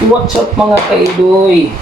What's up mga kaidoy?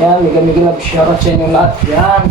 Yan, mega love shoutout sa inyo lahat. Yan.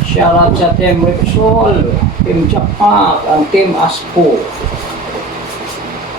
Shoutout sa Team Repsol, Team Jackpack, ang Team Aspo.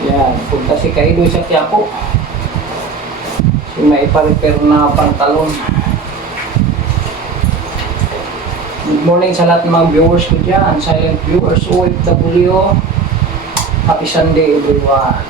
Yan, punta si kaidoy sa Quiapo. Si may ipa-repair na pantalon. Good morning sa lahat ng mga viewers ko dyan, silent viewers, OFW. Happy Sunday everyone.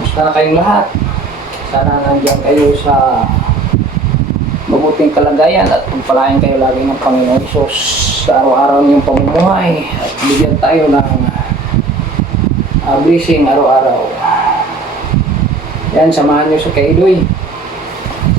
Musta na kayong lahat? Sana nandiyan kayo sa mabuting kalagayan at pagpalain kayo lagi ng Panginoon Isus sa araw-araw niyong pamumuhay at bigyan tayo ng blessing araw-araw. Yan, samahan niyo sa kaidoy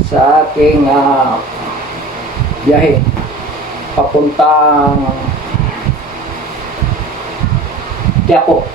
sa aking biyahe papuntang Quiapo.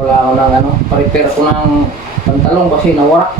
Wala ako ng pa-repair ko ng pantalong kasi nawarak.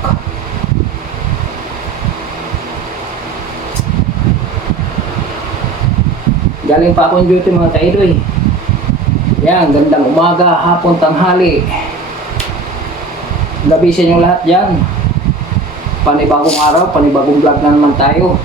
Galing pa akong duty mga kaidoy. Yan, gandang umaga, hapon, tanghali. Gabi sa inyo lahat dyan. Panibagong araw, panibagong vlog na naman tayo.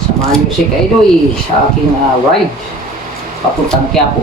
Samahan niyo si kaidoy sa aking ride papuntang Quiapo.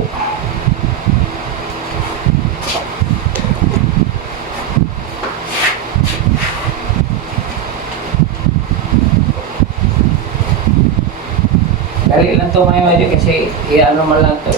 Dali lang ito ngayon medyo kasi iano man lang ito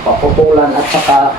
paputulan at saka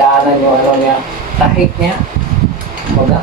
daanan yung niya, tahik niya kumbaga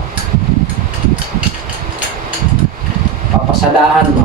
papasadahan mo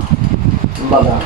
kumbaga.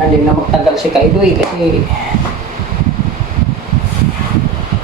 Hindi na magtagal si kaidoy kasi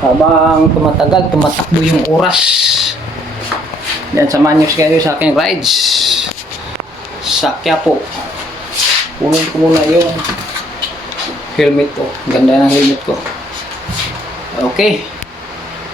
habang tumatagal tumatakbo yung oras. Yan, samahan nyo si kaidoy sa aking rides sa Quiapo. Punin ko muna yung helmet ko, ganda ng helmet ko. Okay,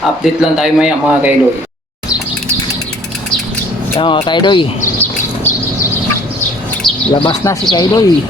update lang tayo maya mga kaidoy. Yan mga kaidoy, labas na si kaidoy.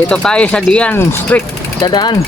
Dito tayo sa Dian Street, dadaan.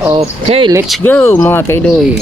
Okay, let's go mga kaidoy.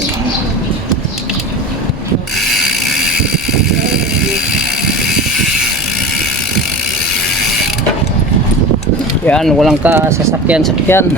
Yan, walang sasakyan-sakyan.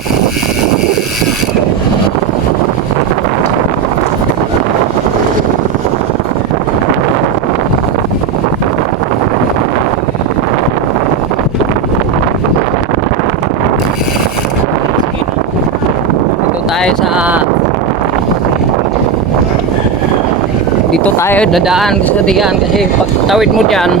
Dito tayo dadaan sa Dian kasi pag tawid mo dyan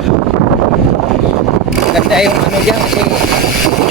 ganda yung dyan kasi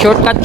shortcut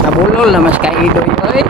nabulol na mas kaidoy oy.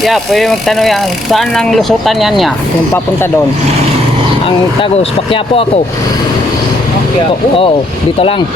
Yeah, pwede magtanong yan. Saan ang lusutan yan niya? Yung papunta doon. Ang Tagos, Paquiapo ako. Oo, dito lang.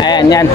Ayan, yan.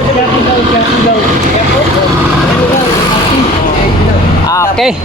Okay.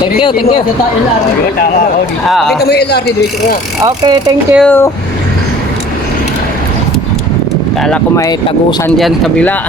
Thank you, thank you. Kita mo yung LRT dito na. Okay, thank you. Kala ko may tagusan dyan kabila.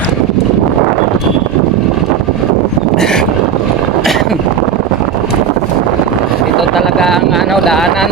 Ito talaga ang daanan.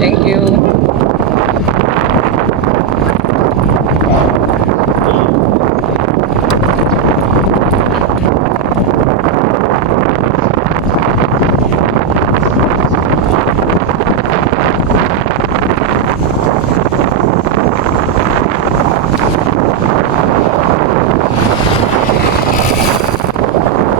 Thank you.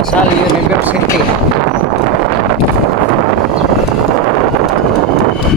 Lasal University.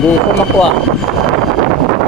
Buko makuha.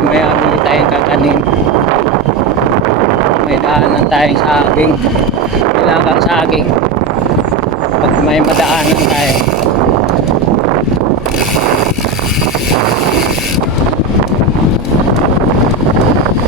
May bili tayong kakanin. May daanan tayong saging. Kailangan saging. Pag may madaanan tayo.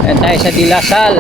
Ayan tayo sa Dilasal.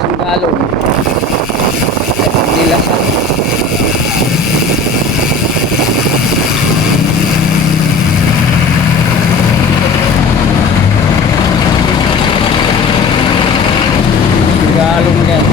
Singgalong. Dilasal. Singgalong yan.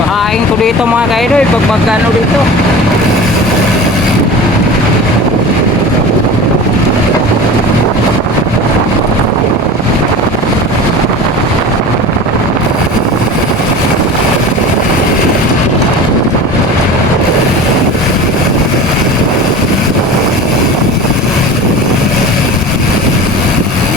Pahain ko dito mga kaidoy pag magkano dito.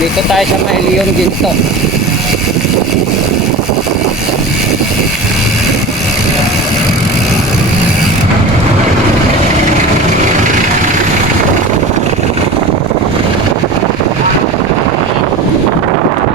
Dito tayo sa may Leon Ginto.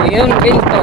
Leon Ginto.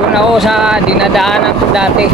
Doon ako sa dinadaanan ko dati.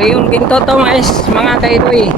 Leon Ginto to mga kaidoy.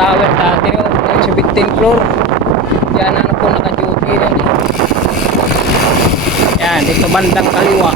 tower dati yung 17th floor. Yan ano po naka-duty yan eh. Yan, dito bandang kaliwa.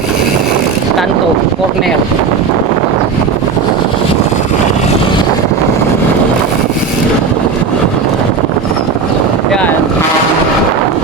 Kanto, corner. Yan.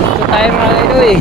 Ito tayo mga ito eh.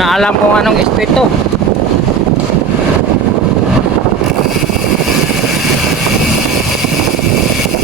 Na alam kung anong street to.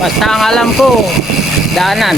Basta ang alam ko, daanan.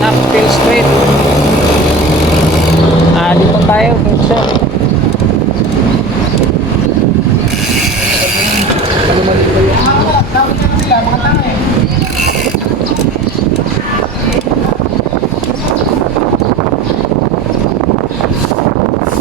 Uphill Street. Dito tayo. Dito.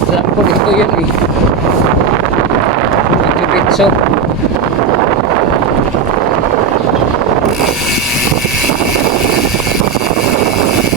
Alam ko dito yun eh. Dito.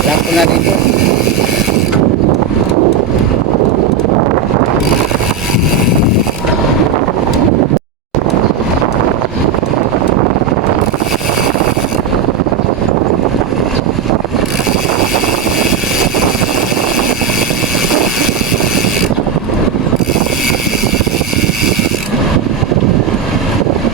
Alam ko na dito.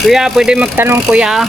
Kuya, pwede magtanong kuya.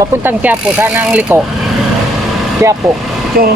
Papuntang Quiapo, saan ang liko? Quiapo. Yung,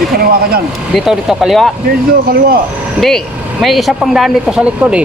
di kaliwa ka dyan. Dito kaliwa. Dito, kaliwa. Hindi, may isa pang daan dito sa likod eh.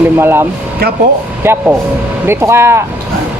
Hindi mo alam. Kapo. Quiapo. Dito ka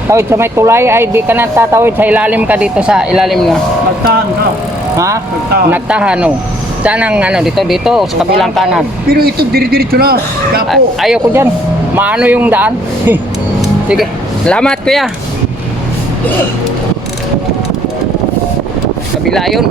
tawid sa may tulay, ay di ka na tatawid sa ilalim ka dito sa ilalim na. Magtahan ka. Ha? Nagtahan. Nagtahan oh. Saan ang ano dito sa kabilang kanan. Pero ito diri-diretso na. Kapo. Ayoko dyan. Maano yung daan? Sige. Salamat kuya. Kabila yun.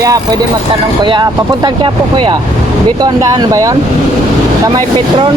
Kuya, pwede magtanong kuya. Papuntang Quiapo kuya. Dito ang daan ba yun? Sa may Petron?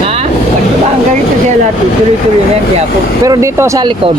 Ha? Ang ganito siya lahat, tuloy-tuloy na yan, kaya po. Pero dito sa likod,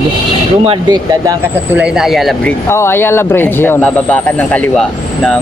Romualdez, dadaan ka sa tulay na Ayala Bridge. oh, Ayala Bridge yun. Bababa ka ng kaliwa ng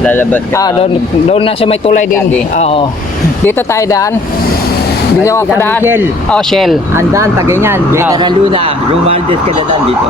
lalabas ka. Ah, doon na sa may tulay din. Lagi. Oo. Dito tayo daan. Dito Ay, ako dito daan. Shell. Oh, Shell. Andaan, taganyan. General Luna, Romualdez ka dadaan dito.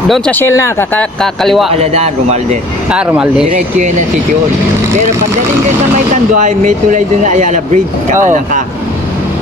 Doon sa Shell na, kakaliwa. Kaladaan, Romualdez. Ah, Romalde. Diretso yun ang City Hall. Pero pagdating ka sa may Tanduay, may tulay doon na Ayala Bridge. Kakanan ka.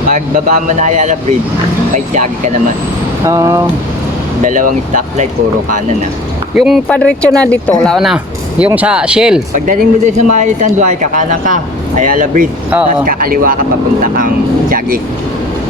Pagbaba mo na Ayala Bridge, may tiyagi ka naman. Oh. Dalawang stoplight, puro kanan na. Yung padretso na dito, wala na. Yung sa Shell. Pagdating mo doon sa may Tanduay, kakanan ka. Ayala Bridge. Oo. Tapos kakaliwa ka papunta kang tiyagi.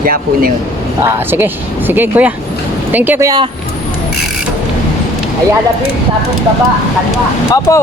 Kaya po na yun. Ah, sige. Sige, kuya. Thank you, kuya. Ayala Bridge, tapos baba, kaliwa. Opo.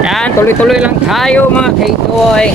Yan, tuloy-tuloy lang tayo mga kaitoy.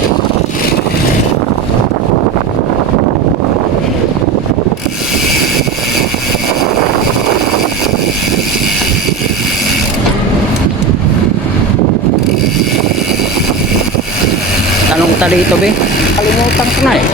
Tanong ta dito, be. Kalimutan ko na eh.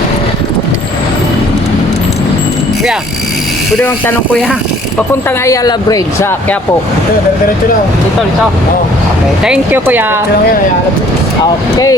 Kuya, pwede mong tanong kuya. Papuntang Ayala Bridge sa Quiapo. Diretso lang. Dito, dito. Oo. Okay. Thank you, kuya. Diretso lang yan, Ayala Bridge. Okay.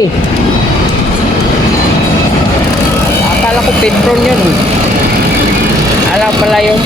Akala ko Petron yun. Alam pala yun.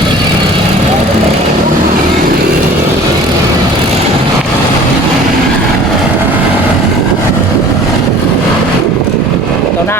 Ito na.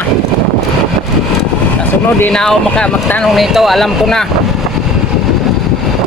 Nasunod, di na ako magtanong nito. Alam ko na.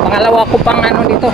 Pangalawa ko pang ano dito.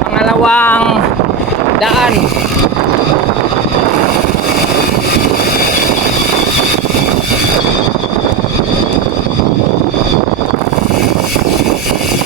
Pangalawang daan.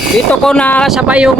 Dito ko nakasabay yung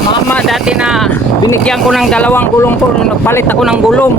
mama dati na binigyan ko ng dalawang gulong po. Nung nagpalit ako ng gulong,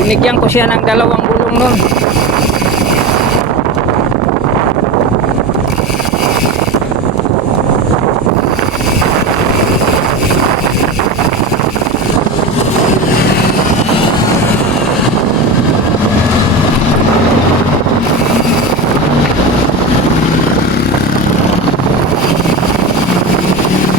binigyan ko siya ng dalawang gulong nun.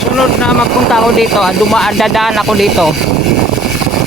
Sunod na magpunta ako dito, dadaan ako dito.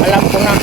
Alam ko na.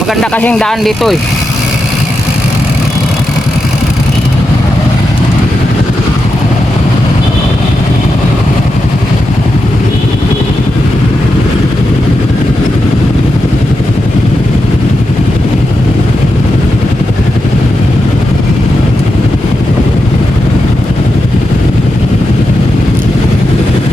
Maganda kasing daan dito eh.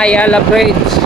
Ayala Bridge.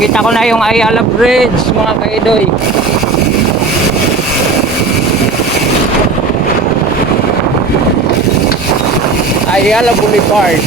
Kita ko na yung Ayala Bridge, mga kaidoy. Ayala Boulevard.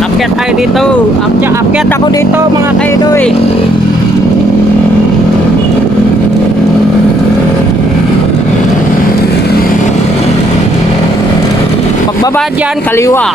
Akyat tayo dito. Akyat ako dito, mga kaidoy. Pagbaba dyan, kaliwa.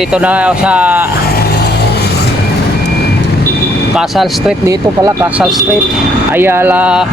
Dito na ako sa Casal Street. Dito pala, Casal Street, Ayala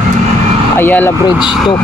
Bridge 2.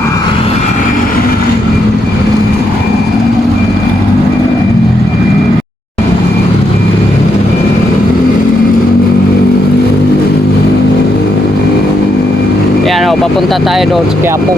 Yan o, papunta tayo doon sa Quiapo.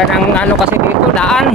Ng ano kasi dito daan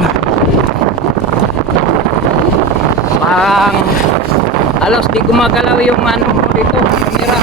parang alos di gumagalaw yung ano dito kamera.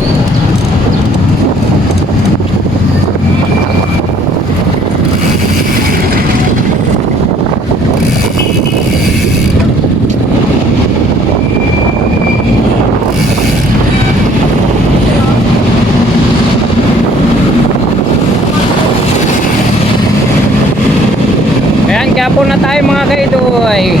Quiapo na tayo, mga kaidoy.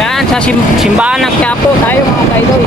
Yan, sa simbahan ng Quiapo tayo, mga kaidoy.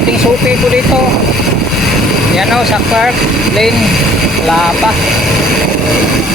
Dating suki ko dito. Yan o, sa Clark Lane. Wala pa.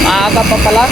Maaga pa pala.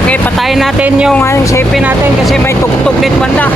Okay, patayin natin yung safety natin kasi may tugtog dito banda.